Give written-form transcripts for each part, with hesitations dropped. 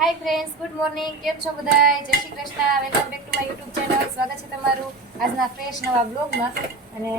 Hi friends, good morning. કેમ છો બધા? જય Shri Krishna. Welcome back to my YouTube channel. સ્વાગત છે તમારું આજના ફ્રેશ નવા બ્લોગમાં. અને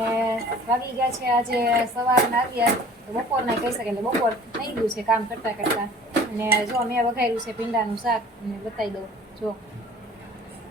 વાગી ગયા છે આજે સવારના 11. બપોરના કહી શકે એટલે બપોર થઈ ગયું છે કામ કરતાં કરતાં. અને જો મેં વઘાર્યું છે ભીંડાનું શાક અને બતાવી દઉં. જો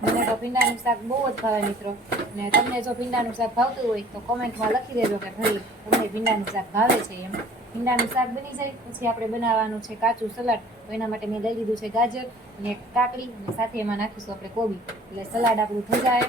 મને તો ભીંડાનું શાક બહુ જ ભાવે મિત્રો. અને તમને જો ભીંડાનું શાક ભાવતું હોય તો કોમેન્ટમાં લખી દેજો કે ભાઈ તમને ભીંડાનું શાક ભાવે છે એમ. ભીંડાનું શાક બની જાય પછી આપણે બનાવવાનું છે કાચું સલાડ. તો એના માટે મેં લઈ લીધું છે ગાજર અને કાકડી અને સાથે એમાં નાખીશું આપણે કોબી. એટલે સલાડ આપણું થઈ જાય.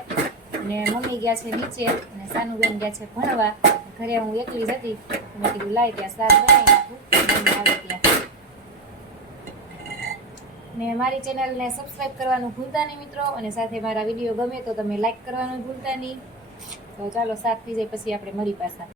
અને મમ્મી ગયા છે નીચે અને સાનુબેન ગયા છે ભણવા. ઘરે હું એકલી જ હતી. મેં કીધું લાય ત્યાં શાક બનાવી નાખું મમ્મી આવે ત્યાં. ને મારી ચેનલને સબસ્ક્રાઈબ કરવાનું ભૂલતા નહીં મિત્રો. અને સાથે મારા વિડીયો ગમે તો તમે લાઈક કરવાનું ભૂલતા નહીં. તો ચાલો શાક થઈ જાય પછી આપણે મળી પાછા.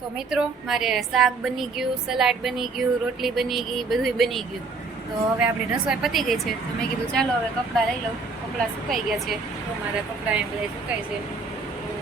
તો મિત્રો મારે શાક બની ગયું, સલાડ બની ગયું, રોટલી બની ગઈ, બધું બની ગયું. તો હવે આપણી રસોઈ પતી ગઈ છે. તો મેં કીધું ચાલો હવે કપડાં લઈ લઉં. કપડાં સુકાઈ ગયા છે. તો મારા કપડાં એમ બધા સુકાય છે.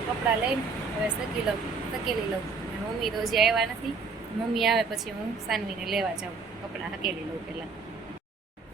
કપડાં લઈને હવે સકેલી લઉં. મમ્મી તો હજી આવ્યા નથી. મમ્મી આવે પછી હું સાનવીને લેવા જાઉં. કપડાં હકેલી લઉં પહેલાં.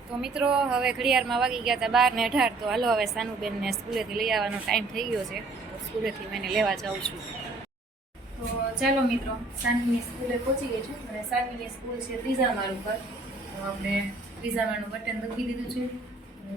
તો મિત્રો હવે ઘડિયાળમાં વાગી ગયા હતા 12:18. તો હાલો હવે સાનુબેનને સ્કૂલેથી લઈ આવવાનો ટાઈમ થઈ ગયો છે. તો સ્કૂલેથી મેં લેવા જાઉં છું. તો ચાલો મિત્રો, સાનવીની સ્કૂલે પહોંચી ગઈ છું. અને સાનવીની સ્કૂલ છે ત્રીજા માળ ઉપર. તો આપણે ત્રીજા માળનું બટન દબાવી દીધું છે.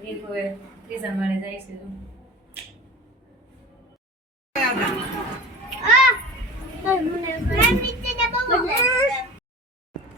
એ હવે ત્રીજા માળે જાય છે.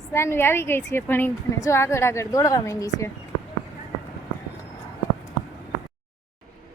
સાનવી આવી ગઈ છે ભણીને અને જો આગળ આગળ દોડવા માંડી છે.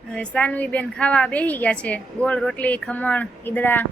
હવે સાનવી બેન ખાવા બેસી ગયા છે. ગોળ રોટલી, ખમણ, ઈદડા.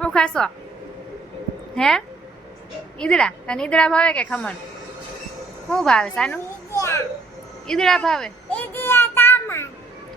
શું ખાશો? હે ઈદડા? તને ઈદડા ભાવે કે ખમણ? શું ભાવે સાનુ? ઈદડા ભાવે?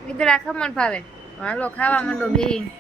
ઈદડા ખમણ ભાવે? હાલો ખાવા માંડો બેહીને.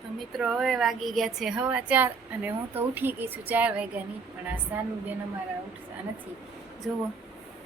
તો મિત્રો હવે વાગી ગયા છે 4:15 અને હું તો ઉઠી ગઈ છું 4 વાગ્યાની. પણ આ સાનુ બેન અમારા ઉઠતા નથી. જુઓ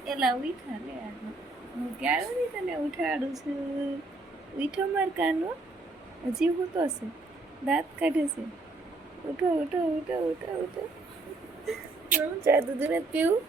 એલા ઉઠા લે. હું ક્યારે તને ઉઠાડું છું. ઉઠો માર કાનો, હજી હું તો છે, દાંત કાઢે છે. ઉઠો ઉઠો ઉઠો ઉઠો ઉઠો. ચા દૂધ નથી પીવું?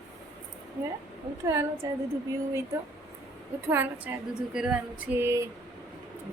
હે ઉઠો હાલો, ચા દૂધ પીવું હોય તો ઉઠો હાલો, ચા દૂધ કરવાનું છે.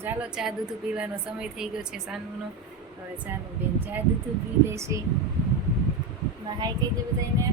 ચાલો ચા દૂધ પીવાનો સમય થઈ ગયો છે સાનુનો. હવે સાનુ બેન ચા દૂધ પી લેશે. હાય કહી દે બધાને.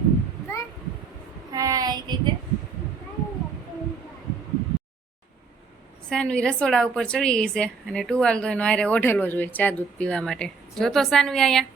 હાય કહી દે. સાનવી રસોડા ઉપર ચડી ગઈ છે અને ટુવાલ તો એનો હારે ઓઢેલો જ હોય ચા દૂધ પીવા માટે. જોતો સાનવી અહીંયા?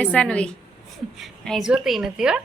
એ સાનવી અહીં જોતી નથી હો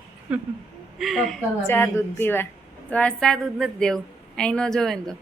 ચા દૂધ પીવા. તો આ ચા દૂધ નથી દેવું, અહીં ન જોવે ને તો.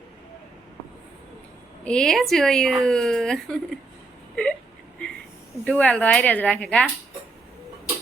એ જોયું. ટુવાલ તો હારે જ રાખે કા?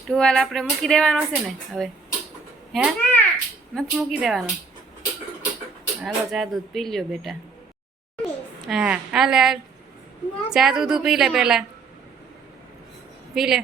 ટુવાલ આપણે મૂકી દેવાનો છે ને હવે? હે નથી મૂકી દેવાનો? હાલો ચા દૂધ પી લ્યો બેટા. હા હાલે હાલ, ચા દૂધ પી લે પેલા, પી લે.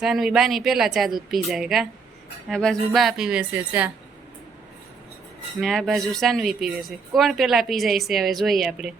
સાનવી બાની પેલા ચા દૂધ પી જાય કા? આ બાજુ બા પીવે છે ચા ને આ બાજુ સાનવી પીવે છે. કોણ પેલા પી જાય છે હવે જોઈએ આપણે.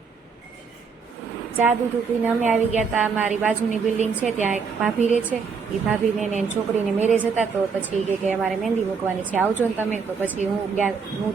ચા દૂધ પીને અમે આવી ગયા હતા. મારી બાજુની બિલ્ડિંગ છે ત્યાં એક ભાભી રહે છે. એ ભાભીને એને છોકરીને મેરેજ હતા. તો પછી કે અમારે મહેંદી મૂકવાની છે, આવજો ને તમે. તો પછી હું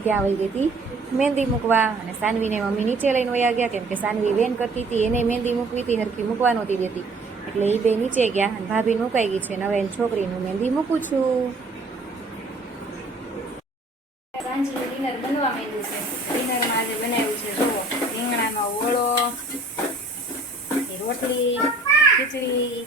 ત્યાં વહી ગઈ હતી મહેંદી મૂકવા. અને સાનવીને મમ્મી નીચે લઈને વયા ગયા કેમ કે સાનવી વેન કરતી હતી, એને મહેંદી મૂકવી હતી, હરખી મૂકવા નહોતી દેતી. એટલે એ બે નીચે ગયા અને ભાભી મુકાઈ ગઈ છે. હવે એની છોકરીનું મહેંદી મૂકું છું. સાંજનું ડિનર બનવા માંડ્યું છે. ડિનરમાં આજે બનાવ્યું છે જો રીંગણાનો ઓળો, રોટલી, ખીચડી.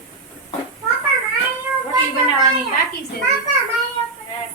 રોટલી બનાવવાની બાકી છે.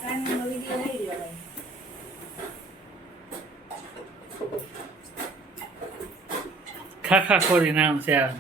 સાંજનો વિડીયો લઈ લો. ખાખા ખોરી નામ છે આ.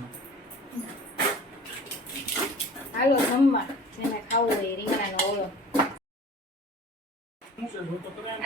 હાલો જમવા, જેને ખાવું હોય રીંગણાનો ઓળો.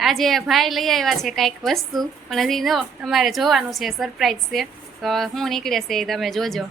આજે ભાઈ લઈ આવ્યા છે કાંઈક વસ્તુ, પણ હજી ન તમારે જોવાનું છે, સરપ્રાઈઝ છે. તો હું નીકળે છે એ તમે જોજો.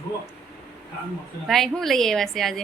ભાઈ શું લઈ આવ્યા છે આજે?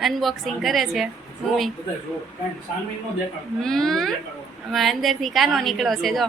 અનબોક્સિંગ કરે છે મમ્મી. આમાં અંદરથી કાનો નીકળ્યો છે જો.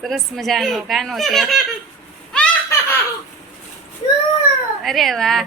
સરસ મજાનો કાનો છે. અરે વાહ,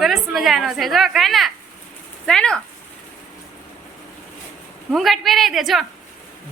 સરસ મજાનો છે. જો કાના સાનો મુંગટ પહેરાઈ દે. જો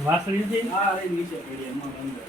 વાસળી છે આ રે નીચે પડી એમાં અંદર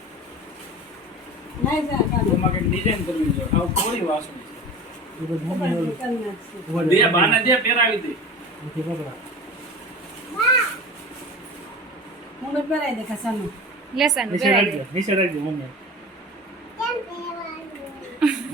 એમાં કંઈક ડિઝાઇન કરવી છે. આવ થોડી વાસળી એ તો મમ્મી ઓલું છે. દે બાને દે પહેરાવી દે. નથી પકડા લેસન નીચે પહેરાઈ દે. રાખજો મમ્મી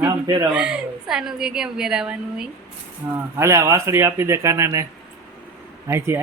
આમ પહેરાવાનું હોય. સાનું કે કેમ પહેરાવાનું હોય. હા હાલે આ વાસળી આપી દે કાનાને. અહીંથી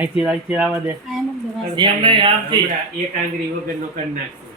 આવવા દે. એમ નહીં આમથી એક આંગળી વગરનો કરી નાખજો.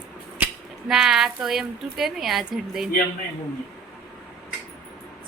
ના આ તો એમ તૂટે નહીં આ ઝડ દઈને. એમ નહીં મમ્મી.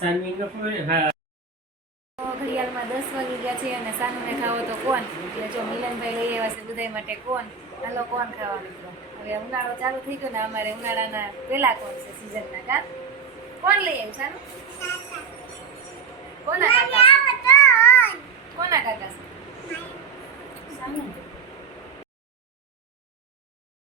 સાનવી ગફોય હા તો ઘડિયાળમાં 10 વાગી ગયા છે અને સાનુને ખાવો તો કોણ. એટલે જો મિલનભાઈ લઈ આવ્યા છે બધાય માટે કોણ. હાલો કોણ ખાવા મિત્રો. હવે ઉનાળો ચાલુ થઈ ગયો ને અમારે ઉનાળાના પહેલા કોણ છે સીઝનના કા. કોણ લઈ આવ્યું સાનું?